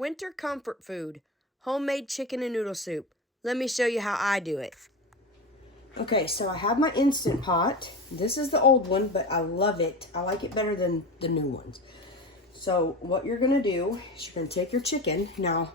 Winter comfort food, homemade chicken and noodle soup. Let me show you how I do it. Okay, so I have my Instant Pot. This is the old one, but I love it. I like it better than the new ones. So what you're going to do is you're going to take your chicken. Now,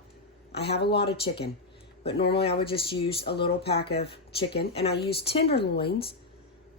I have a lot of chicken, but normally I would just use a little pack of chicken. And I use tenderloins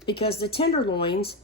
because the tenderloins,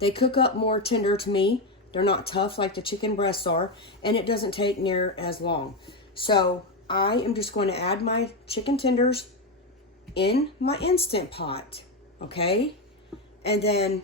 they cook up more tender to me. They're not tough like the chicken breasts are, and it doesn't take near as long. So I am just going to add my chicken tenders in my Instant Pot, okay? And then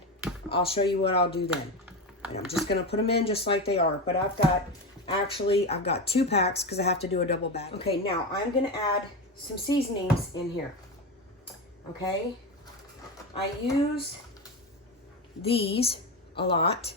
I'll show you what I'll do then. And I'm just going to put them in just like they are. But I've got 2 packs because I have to do a double bag. Okay, now I'm going to add some seasonings in here, okay? I use these a lot.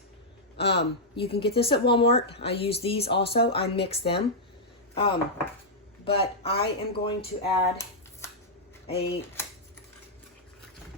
You can get this at Walmart. I use these also. I mix them. But I am going to add a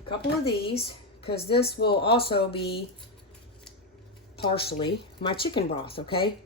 couple of these because this will also be partially my chicken broth, okay?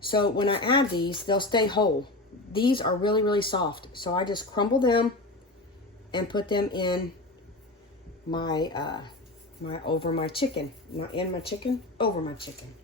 So when I add these, they'll stay whole. These are really, really soft. So I just crumble them and put them in my over my chicken. Not in my chicken, over my chicken.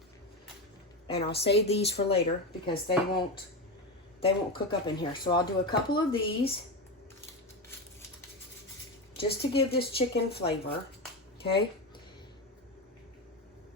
And I'll save these for later because they won't cook up in here. So I'll do a couple of these just to give this chicken flavor, okay?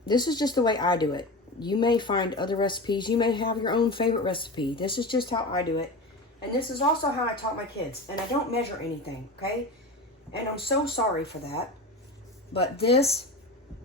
This is just the way I do it. You may find other recipes. You may have your own favorite recipe. This is just how I do it. And this is also how I taught my kids. And I don't measure anything, okay? And I'm so sorry for that. But this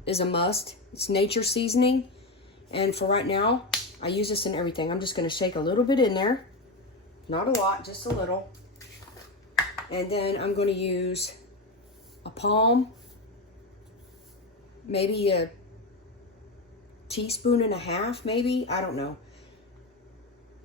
is a must. It's nature seasoning. And for right now, I use this in everything. I'm just going to shake a little bit in there. Not a lot, just a little. And then I'm going to use a palm, maybe a teaspoon and a half, maybe. I don't know.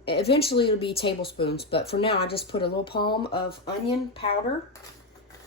Eventually it'll be tablespoons, but for now I just put a little palm of onion powder.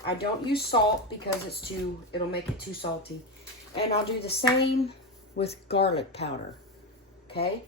I don't use salt because it'll make it too salty. And I'll do the same with garlic powder, okay?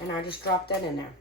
And I just drop that in there.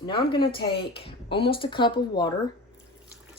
Now I'm gonna take almost a cup of water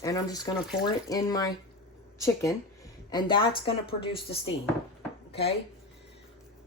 and I'm just gonna pour it in my chicken, and that's gonna produce the steam, okay?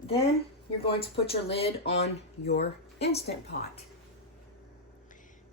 Then you're going to put your lid on your Instant Pot.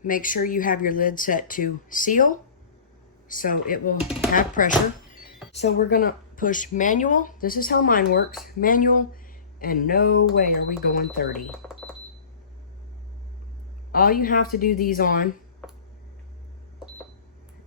Make sure you have your lid set to seal so it will have pressure. So we're gonna push manual. This is how mine works, manual, and no way are we going 30. All you have to do these on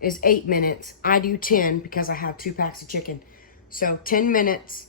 is 8 minutes. I do 10 because I have 2 packs of chicken. So 10 minutes,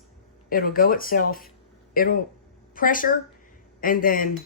it'll go itself. It'll pressure and then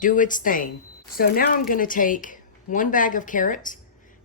do its thing. So now I'm gonna take 1 bag of carrots,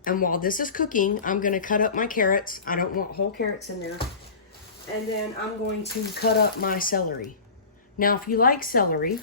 and while this is cooking, I'm gonna cut up my carrots. I don't want whole carrots in there. And then I'm going to cut up my celery. Now, if you like celery,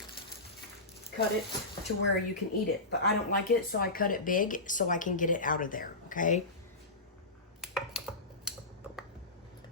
cut it to where you can eat it. But I don't like it, so I cut it big so I can get it out of there, okay?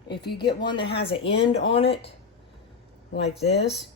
If you get one that has an end on it, like this,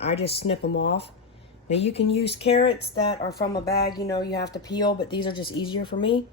I just snip them off. Now you can use carrots that are from a bag, you know, you have to peel, but these are just easier for me.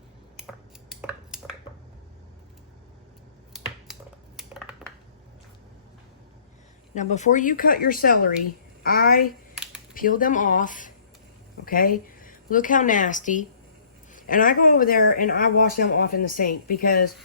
Now before you cut your celery, I peel them off, okay? Look how nasty. And I go over there and I wash them off in the sink because,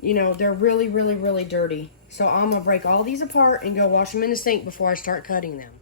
you know, they're really, really, really dirty. So I'm gonna break all these apart and go wash them in the sink before I start cutting them.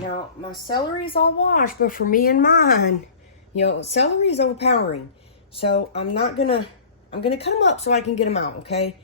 Now, my celery is all washed, but for me and mine, you know, celery is overpowering. So I'm gonna cut them up so I can get them out, okay?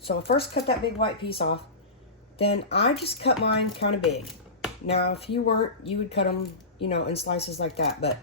So I first cut that big white piece off. Then I just cut mine kind of big. Now, if you weren't, you would cut them, you know, in slices like that. But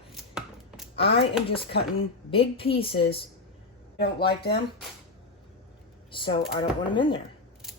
I am just cutting big pieces. I don't like them, so I don't want them in there.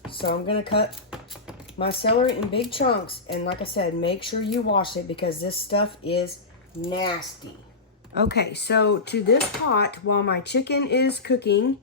So I'm gonna cut my celery in big chunks, and like I said, make sure you wash it because this stuff is nasty. Okay, so to this pot, while my chicken is cooking,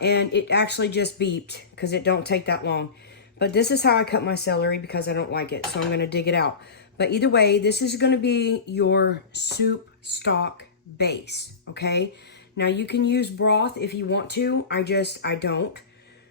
and it actually just beeped because it don't take that long. But this is how I cut my celery because I don't like it, so I'm gonna dig it out. But either way, this is going to be your soup stock base, okay? Now you can use broth if you want to. I don't.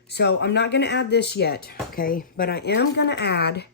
So I'm not going to add this yet, okay? But I am going to add,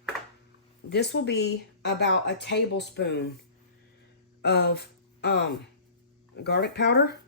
this will be about a tablespoon of garlic powder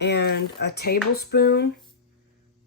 and a tablespoon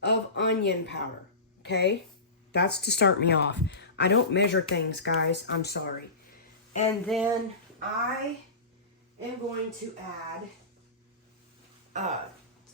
of onion powder, okay? That's to start me off. I don't measure things, guys. I'm sorry. And then I am going to add,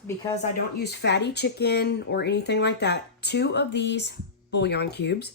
because I don't use fatty chicken or anything like that, 2 of these bouillon cubes.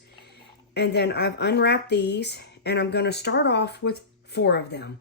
And then I've unwrapped these, and I'm going to start off with 4 of them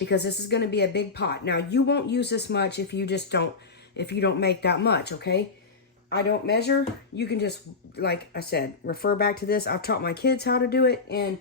because this is going to be a big pot. Now, you won't use this much if you don't make that much, okay? I don't measure. You can just, like I said, refer back to this. I've taught my kids how to do it, and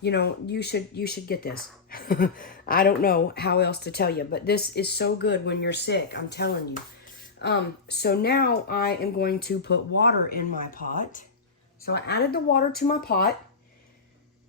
you know, you should get this. I don't know how else to tell you, but this is so good when you're sick, I'm telling you. So now I am going to put water in my pot. So I added the water to my pot.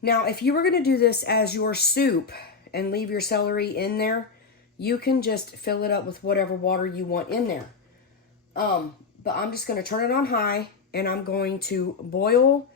Now, if you were going to do this as your soup and leave your celery in there, you can just fill it up with whatever water you want in there. But I'm just going to turn it on high, and I'm going to boil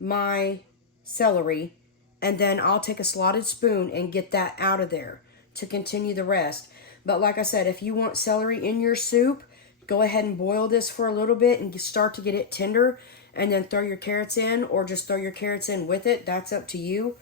my celery, and then I'll take a slotted spoon and get that out of there to continue the rest. But like I said, if you want celery in your soup, go ahead and boil this for a little bit and start to get it tender, and then throw your carrots in, or just throw your carrots in with it. That's up to you.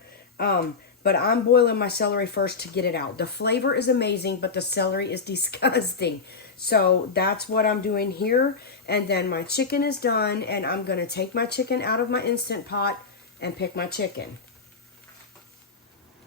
But I'm boiling my celery first to get it out. The flavor is amazing, but the celery is disgusting. So that's what I'm doing here. And then my chicken is done, and I'm going to take my chicken out of my Instant Pot and pick my chicken.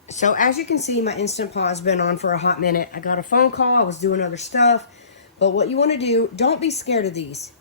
So as you can see, my Instant Pot has been on for a hot minute. I got a phone call. I was doing other stuff. But what you want to do, don't be scared of these.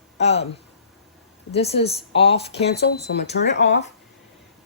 This is off, cancel. So I'm going to turn it off.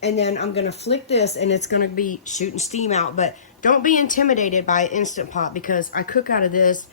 And then I'm going to flick this, and it's going to be shooting steam out. But don't be intimidated by an Instant Pot, because I cook out of this,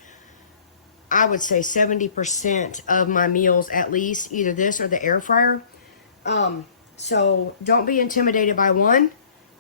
I would say 70% of my meals at least, either this or the air fryer. So don't be intimidated by one.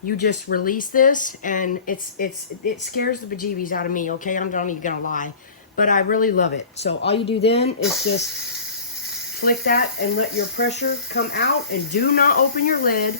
You just release this, and it scares the bejeebies out of me, okay? I'm not even going to lie. But I really love it. So all you do then is just flick that and let your pressure come out, and do not open your lid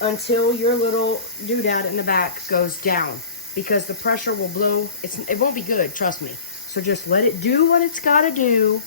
until your little doodad in the back goes down, because the pressure will blow. It won't be good, trust me. So just let it do what it's got to do,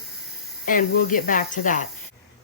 and we'll get back to that.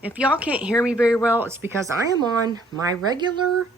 If y'all can't hear me very well, it's because I am on my regular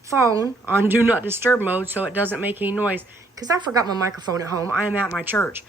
phone on Do Not Disturb mode, so it doesn't make any noise, because I forgot my microphone at home. I am at my church.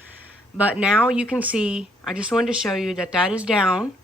But now you can see, I just wanted to show you that that is down,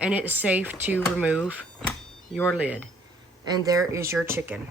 and it is safe to remove your lid. And there is your chicken.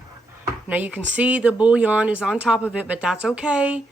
Now you can see the bouillon is on top of it, but that's okay.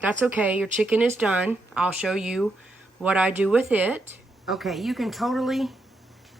That's okay. Your chicken is done. I'll show you what I do with it. Okay, you can totally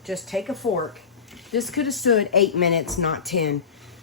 just take a fork. This could have stood 8 minutes, not 10.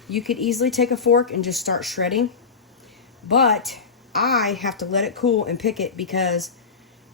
You could easily take a fork and just start shredding. But I have to let it cool and pick it, because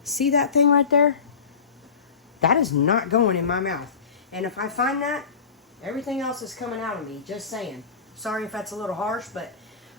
see that thing right there? That is not going in my mouth. And if I find that, everything else is coming out of me, just saying. Sorry if that's a little harsh, but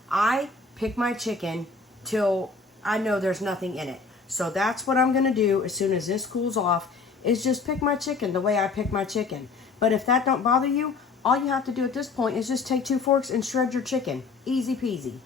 I pick my chicken till I know there's nothing in it. So that's what I'm going to do as soon as this cools off, is just pick my chicken the way I pick my chicken. But if that don't bother you, all you have to do at this point is just take 2 forks and shred your chicken. Easy peasy.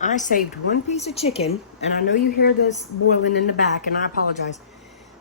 I saved 1 piece of chicken, and I know you hear this boiling in the back, and I apologize.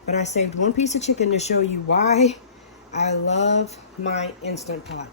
But I saved 1 piece of chicken to show you why I love my Instant Pot.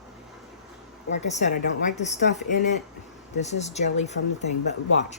Like I said, I don't like the stuff in it. This is jelly from the thing, but watch.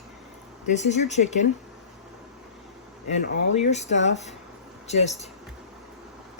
This is your chicken, and all your stuff, just,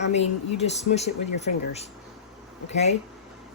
I mean, you just smush it with your fingers, okay?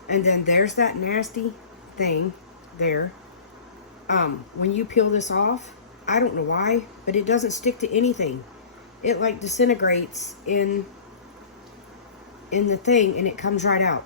And then there's that nasty thing there. When you peel this off, I don't know why, but it doesn't stick to anything. It like disintegrates in the thing, and it comes right out.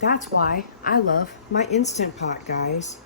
That's why I love my Instant Pot, guys.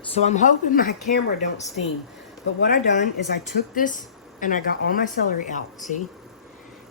So I'm hoping my camera don't steam. But what I done is I took this and I got all my celery out, see?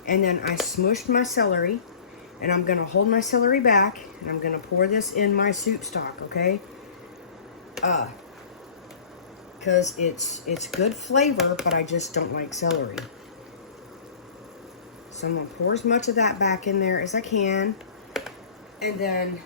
And then I smushed my celery, and I'm gonna hold my celery back, And I'm gonna pour this in my soup stock, okay? Because it's good flavor, but I just don't like celery. So I'm gonna pour as much of that back in there as I can. And then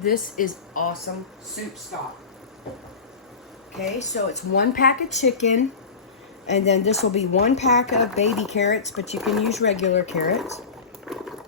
this is awesome soup stock. Okay, so it's 1 pack of chicken, and then this will be 1 pack of baby carrots, but you can use regular carrots.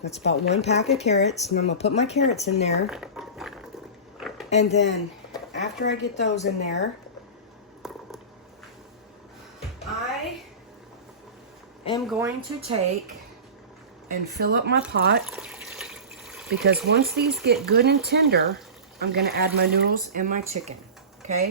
That's about 1 pack of carrots, and I'm gonna put my carrots in there. And then after I get those in there, I am going to take and fill up my pot, because once these get good and tender, I'm gonna add my noodles and my chicken, okay?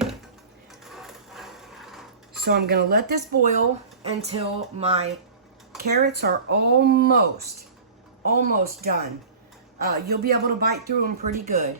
So I'm gonna let this boil until my carrots are almost done. You'll be able to bite through them pretty good.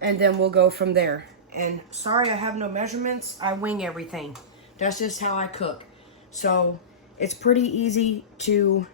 And then we'll go from there. And sorry, I have no measurements. I wing everything. That's just how I cook. So it's pretty easy to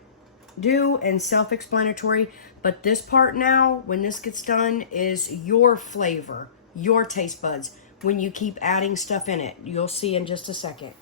do and self-explanatory. But this part now, when this gets done, is your flavor, your taste buds. When you keep adding stuff in it, you'll see in just a second.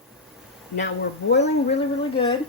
Now we're boiling really, really good.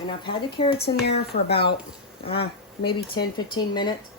And I've had the carrots in there for about maybe 10-15 minutes.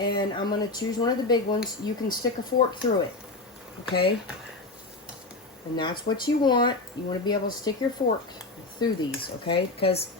And I'm going to choose one of the big ones. You can stick a fork through it, okay? And that's what you want. You want to be able to stick your fork through these, okay? Because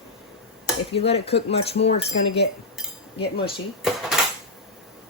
if you let it cook much more, it's going to get mushy.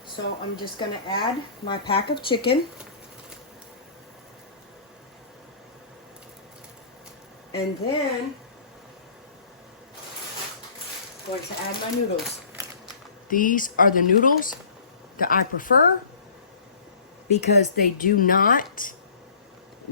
So I'm just going to add my pack of chicken. And then I'm going to add my noodles. These are the noodles that I prefer because they do not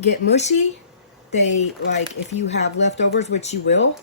get mushy. They, like, if you have leftovers, which you will,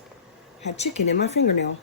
had chicken in my fingernail.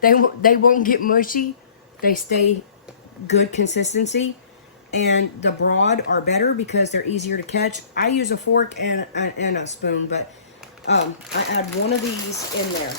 They won't get mushy. They stay good consistency. And the broad are better because they're easier to catch. I use a fork and a spoon, but I add one of these in there.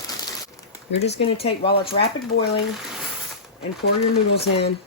You're just going to take, while it's rapid boiling, and pour your noodles in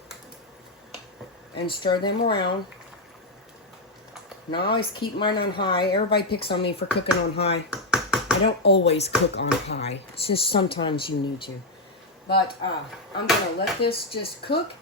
and stir them around. And I always keep mine on high. Everybody picks on me for cooking on high. I don't always cook on high. It's just sometimes you need to. But I'm going to let this just cook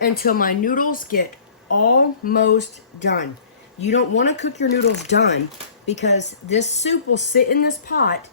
until my noodles get almost done. You don't want to cook your noodles done because this soup will sit in this pot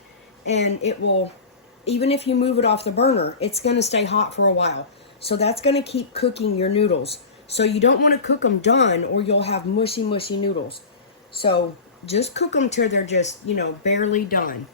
and it will, even if you move it off the burner, it's going to stay hot for a while. So that's going to keep cooking your noodles. So you don't want to cook them done or you'll have mushy, mushy noodles. So just cook them till they're just, you know, barely done.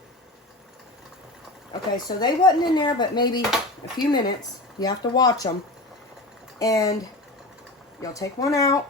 Okay, so they wasn't in there but maybe a few minutes. You have to watch them. And you'll take one out.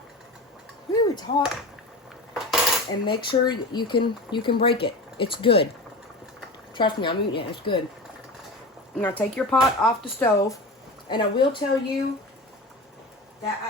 Woo, it's hot. And make sure you can break it. It's good. Trust me, I'm eating it. It's good. Now take your pot off the stove. And I will tell you that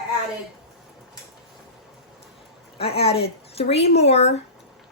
I added 3 more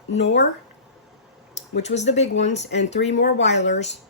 Knorr, which was the big ones, and 3 more Weilers,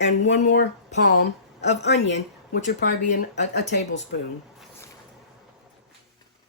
and 1 more palm of onion, which would probably be a tablespoon.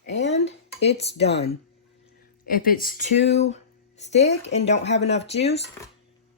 And it's done. If it's too thick and don't have enough juice,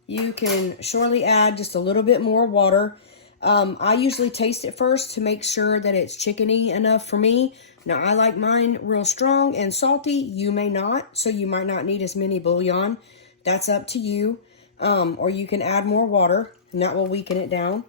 you can surely add just a little bit more water. I usually taste it first to make sure that it's chickeny enough for me. Now, I like mine real strong and salty. You may not, so you might not need as many bouillon. That's up to you. Or you can add more water, and that will weaken it down.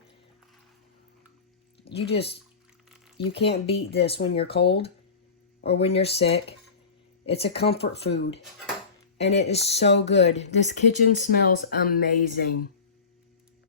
You can't beat this when you're cold or when you're sick. It's a comfort food, and it is so good. This kitchen smells amazing.